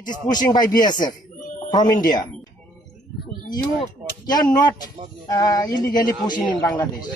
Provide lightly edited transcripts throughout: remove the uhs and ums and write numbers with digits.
It is pushing by BSF from India. You cannot illegally pushing in Bangladesh.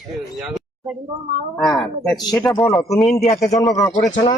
হ্যাঁ সেটা বলো, তুমি ইন্ডিয়াতে জন্মগ্রহণ করেছো না?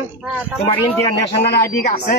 তোমার ইন্ডিয়ান ন্যাশনাল আইডি আছে?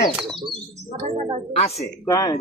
আছে,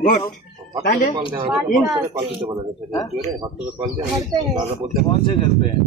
গুড। তাহলে कौन से घर पे हैं?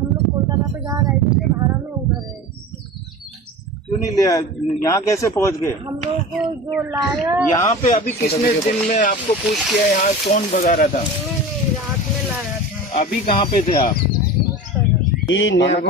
हम लोग कोलकाता पे जहाँ रहते थे भाड़ा में उधर है। क्यों नहीं लिया? यहाँ कैसे पहुँच गए? हम लोग को जो लाया यहाँ पे अभी किसने दिन में आपको पूछ किया? यहाँ कौन भगा रहा था? नहीं, रात में लाया था। अभी कहाँ पे थे आप? he never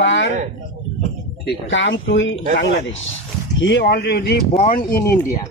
come to Bangladesh. He already born in India.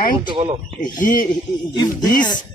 And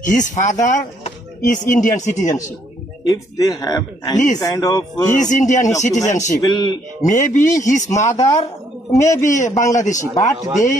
his father is Indian citizenship. If they have any Please, kind of he is Indian documents, citizenship. will Maybe his mother may be Bangladeshi, but they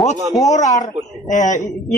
both four are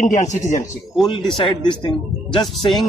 Indian citizenship. who will decide this thing? Just saying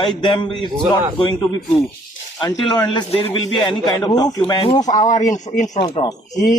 by them, it's not going to be proved. Until or unless there will be any kind of document. Proof our in front of. He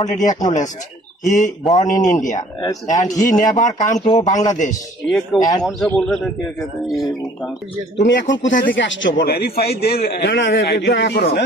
already acknowledged. He born in India Yes. and he never come to Bangladesh. ये And- कौन सा बोल रहे थे? क्या कहते हैं ये वो कहाँ? তুমি এখন কোথায় থেকে আসছো বলো? Verify their না না দয়া identities, করো। না?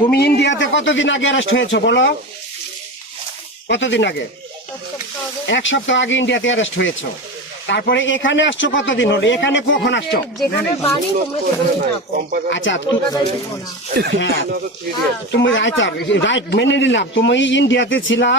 তুমি ইন্ডিয়াতে কতদিন আগে অ্যারেস্ট হয়েছো বলো? কতদিন আগে? এক সপ্তাহ আগে ইন্ডিয়াতে অ্যারেস্ট হয়েছো। তারপরে এখানে আসছো কতদিন হলো? এখানে কখন আসছো? যেখানে বাড়ি তোমরা সেখানে থাকো। আচ্ছা কলকাতায় যেও না। হ্যাঁ তুমি আচ্ছা রাইট মেনে নিলাম, তুমি ইন্ডিয়াতে ছিলা,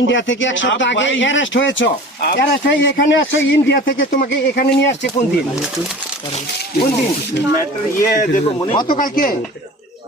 ইন্ডিয়া থেকে এক সপ্তাহ আগে অ্যারেস্ট হয়েছো, অ্যারেস্ট হয়ে এখানে আসছো, ইন্ডিয়া থেকে তোমাকে এখানে নিয়ে আসছে কোন দিন? কোন দিন? मैटर ये है, देखो मुनि, গতকালকে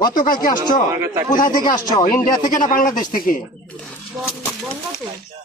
গতকালকে আসছো? কোথায় থেকে আসছো? ইন্ডিয়া থেকে না বাংলাদেশ থেকে?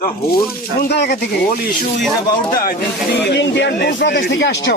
the whole কোন জায়গা থেকে? issue is about the identity. Indian কোন প্রদেশ থেকে আসছো?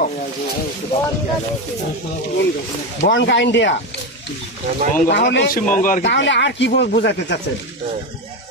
বনগা ইন্ডিয়া। তাহলে তাহলে আর কি বোঝাতে চাচ্ছেন?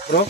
ব্রো,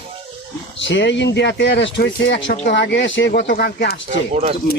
সে ইন্ডিয়াতে অ্যারেস্ট হয়েছে এক সপ্তাহ আগে, সে গতকালকে আসছে,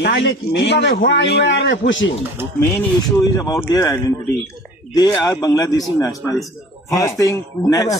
তাহলে কিভাবে why were pushing? Main issue is about their identity. They are Bangladeshi nationals. First thing,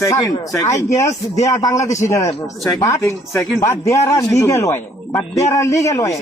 second, I guess they are Bangladeshi, Second thing, but there are legal way.